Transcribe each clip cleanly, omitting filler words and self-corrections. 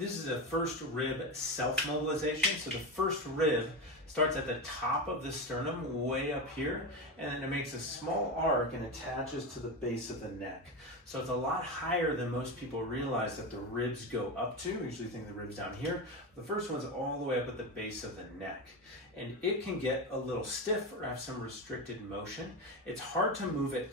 This is a first rib self-mobilization. So the first rib starts at the top of the sternum, way up here, and then it makes a small arc and attaches to the base of the neck. So it's a lot higher than most people realize that the ribs go up to. We usually think the ribs down here. The first one's all the way up at the base of the neck. And it can get a little stiff or have some restricted motion. It's hard to move it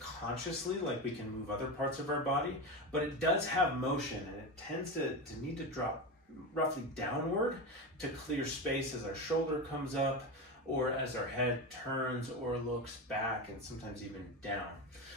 consciously like we can move other parts of our body, but it does have motion, and it tends to need to drop roughly downward to clear space as our shoulder comes up or as our head turns or looks back, and sometimes even down.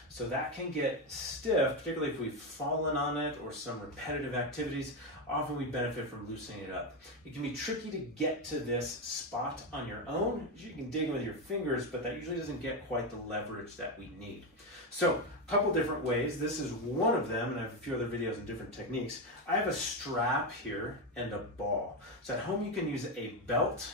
So that can get stiff, particularly if we've fallen on it or some repetitive activities. Often we benefit from loosening it up. It can be tricky to get to this spot on your own. You can dig in with your fingers, but that usually doesn't get quite the leverage that we need. So a couple different ways. This is one of them, and I have a few other videos and different techniques. I have a strap here and a ball. So at home you can use a belt,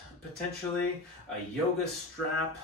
potentially, a yoga strap.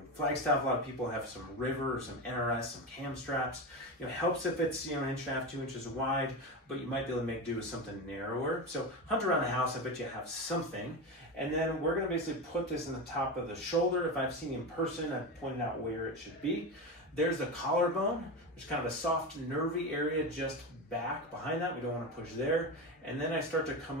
Flagstaff, a lot of people have some River or some NRS, some cam straps. It helps if it's an inch and a half, 2 inches wide, but you might be able to make do with something narrower. So hunt around the house, I bet you have something. And then we're gonna basically put this in the top of the shoulder. If I've seen you in person, I've pointed out where it should be. There's the collarbone. There's kind of a soft, nervy area just back behind that. We don't want to push there. And then I start to come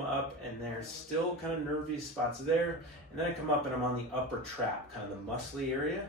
up, and there's still kind of nervy spots there. And then I come up and I'm on the upper trap, kind of the muscly area.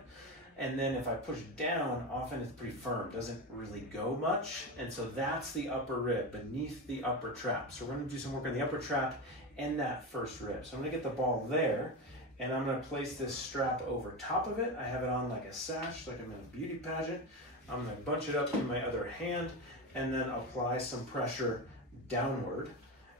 And then if I push down, often it's pretty firm, doesn't really go much. And so that's the upper rib beneath the upper trap. So we're gonna do some work on the upper trap and that first rib. So I'm gonna get the ball there, and I'm gonna place this strap over top of it. I have it on like a sash, like I'm in a beauty pageant. I'm gonna bunch it up in my other hand and then apply some pressure downward.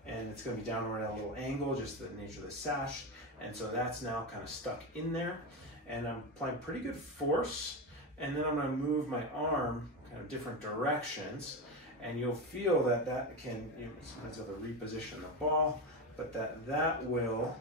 And it's gonna be downward at a little angle, just the nature of the sash. And so that's now kind of stuck in there. And I'm applying pretty good force. And then I'm gonna move my arm kind of different directions. And you'll feel that that can, sometimes have to reposition the ball, but that will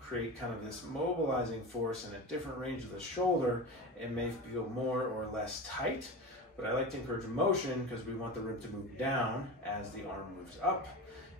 create kind of this mobilizing force in a different range of the shoulder. It may feel more or less tight, but I like to encourage motion because we want the rib to move down as the arm moves up.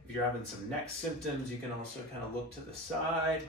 If you're having some neck symptoms, you can also kind of look to the side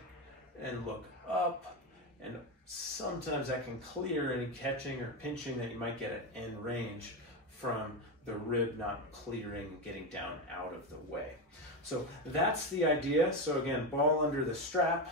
and look up, and sometimes that can clear any catching or pinching that you might get at end range from the rib not clearing and getting down out of the way. So that's the idea. So again, ball under the strap,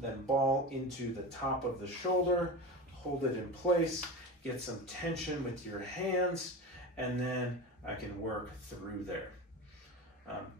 then ball into the top of the shoulder, hold it in place, get some tension with your hands, and then I can work through there.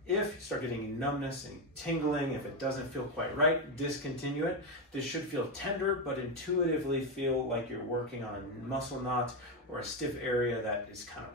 If you start getting numbness and tingling, if it doesn't feel quite right, discontinue it. This should feel tender, but intuitively feel like you're working on a muscle knot or a stiff area that is kind of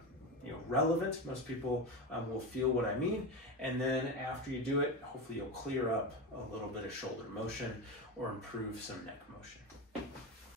relevant. Most people will feel what I mean. And then after you do it, hopefully you'll clear up a little bit of shoulder motion or improve some neck motion.